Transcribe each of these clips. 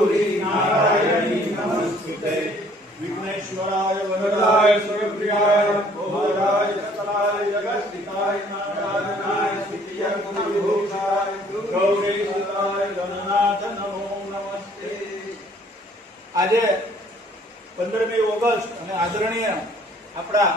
गौरी नारायणी नमस्ते विघ्नेश्वराय वरदाय सर्वप्रियाय भोजराय सकलाय जगत्स्थिताय नारायणाय स्थितिय गुरुभूषाय गौरी सुताय गणनाथ नमो नमस्ते। આજે 15મી ઓગસ્ટ અને આદરણીય આપણા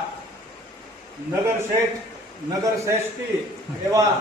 નગર શ્રેષ્ઠી એવા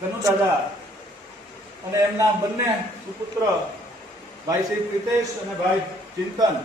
કનુદાદા અને એમના બંને સુપુત્ર ભાઈ શ્રી પ્રિતેશ અને ભાઈ ચિંતન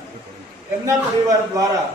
એમના પરિવાર દ્વારા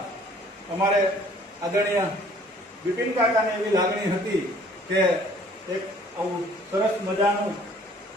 અમારે આદરણીય બિપિન કાકાને એવી લાગણી હતી કે એક આવું સરસ મજાનું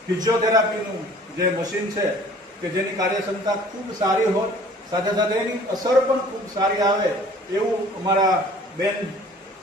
ફિઝિયોથેરાપીનું જે મશીન છે કે જેની કાર્યક્ષમતા ખૂબ સારી હોય, સાથે સાથે એની અસર પણ ખૂબ સારી આવે એવું અમારા બેન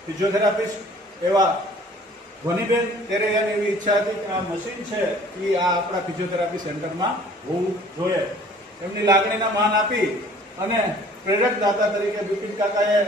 ફિઝિયોથેરાપિસ્ટ એવા ધ્વનિબેન તેરૈયાની એવી ઈચ્છા હતી કે આ મશીન છે એ આ આપણા ફિઝિયોથેરાપી સેન્ટરમાં હોવું જોઈએ. એમની લાગણીના માન આપી અને પ્રેરક દાતા તરીકે બિપિન કાકાએ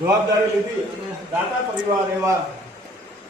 જવાબદારી લીધી અને દાતા પરિવાર એવા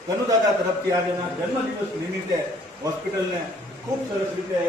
કનુદાદા તરફથી આજના જન્મદિવસ નિમિત્તે હોસ્પિટલને ખૂબ સરસ રીતે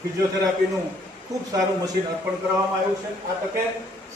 ફિઝિયોથેરાપીનું ખૂબ સારું મશીન અર્પણ કરવામાં આવ્યું છે. આ તકે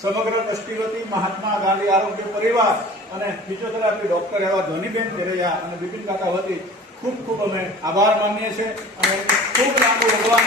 સમગ્ર દ્રષ્ટિવતી મહાત્મા ગાંધી આરોગ્ય પરિવાર અને ફિઝિયોથેરાપી ડોક્ટર એવા ધ્વનિબેન તેરૈયા અને બિપિન કાકા વતી ખૂબ ખૂબ અમે આભાર માનીએ છીએ અને ખૂબ લાંબુ ભગવાન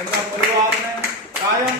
એમના પરિવારને કાયમ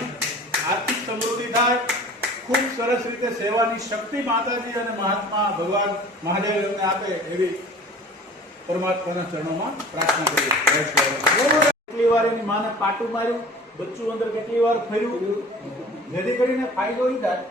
આર્થિક સમૃદ્ધિ થાય, ખૂબ સરસ રીતે સેવાની શક્તિ માતાજી અને મહાત્મા ભગવાન મહાદેવ એમને આપે એવી પરમાત્માના ચરણોમાં પ્રાર્થના કરીએ. કેટલી વાર એની માને પાટું માર્યું, બચ્ચું અંદર કેટલી વાર ફર્યું, જેથી કરીને ફાયદો એ થાય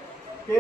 કે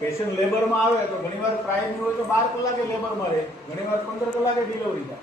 પેશન્ટ લેબરમાં આવે તો ઘણીવાર પ્રાઇમરી હોય તો 12 કલાકે લેબરમાં રહે, ઘણીવાર 15 કલાકે ડિલિવરી થાય.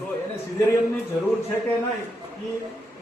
તો એને સિઝેરિયનની જરૂર છે કે નહીં એ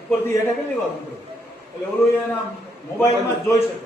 ઉપરથી હેઠે કેટલી વાર ઉતરે, એટલે ઓલું એના મોબાઈલમાં જોઈ શકે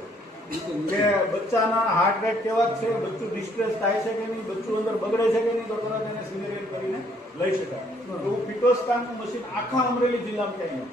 કે બચ્ચાના હાર્ટ રેટ કેવા છે, બચ્ચું ડિસ્ટ્રેસ થાય છે કે નહીં, બચ્ચું અંદર બગડે છે કે નહીં, તો તરત એને સિઝેરિયન કરીને લઈ શકાય. એવું ફિટોસ્કાનનું મશીન આખા અમરેલી જિલ્લામાં ક્યાંય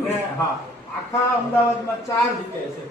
અને હા આખા અમદાવાદમાં 4 જગ્યાએ છે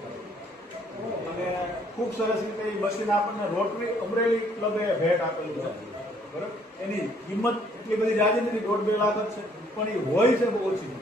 અને ખૂબ સરસ રીતે એ મશીન આપણને રોટરી અમરેલી ક્લબે ભેટ આપેલું છે. બરાબર, એની કિંમત એટલી બધી જાજી નથી, 1.5-2 લાખ જ છે, પણ એ હોય છે બહુ ઓછી.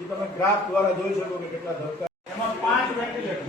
એ તમે ગ્રાફ દ્વારા જોઈ શકો કે કેટલા ધબકા. એમાં 5 વેન્ટિલેટર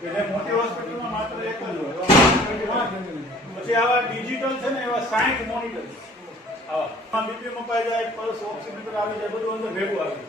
કે જે મોટી હોસ્પિટલમાં માત્ર એક જ હોય. પછી આવા ડિજિટલ છે ને એવા 60 મોનિટર આવા બીપી મપાઈ જાય, પલ્સ ઓક્સિમીટર આવી જાય, બધું અંદર ભેગું આવી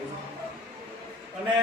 જાય. અને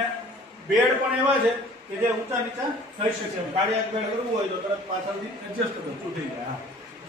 બેડ પણ એવા છે કે જે ઊંચા નીચા થઈ શકે, કાર્ડિયાક બેડ કરવું હોય તો તરત પાછળથી એડજસ્ટેબલ તૂટી જાય.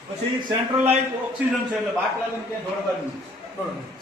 પછી સેન્ટ્રલાઇઝ ઓક્સિજન છે એટલે બાટલાને ક્યાંય દોડવાનું નથી.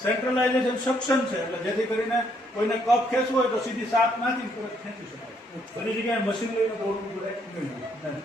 સેન્ટ્રલાઇઝેશન સક્શન છે એટલે જેથી કરીને કોઈને કફ ખેંચવો હોય તો સીધી સાપ નાખી તરત ખેંચી શકાય. બધી જગ્યાએ મશીન લઈને દોડવું પડે નહીં.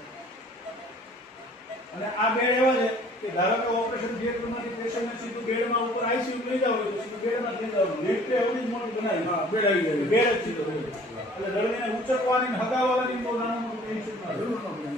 અને આ બેડ એવા છે કે ધારો કે ઓપરેશન થિયેટરમાંથી પેશન્ટને સીધું બેડમાં ઉપર આઈસીયુ લઈ જાવ હોય તો સીધું બેડમાં લઈ જાવ. લિફ્ટ એવડી જ મોટી બનાવી, હા બેડ આવી જાય, બેડ જ સીધો એટલે દર્દીને ઉચકવાની ને હગાવવાની બહુ નાનું મોટું ટેન્શન ના જરૂર ન પડે.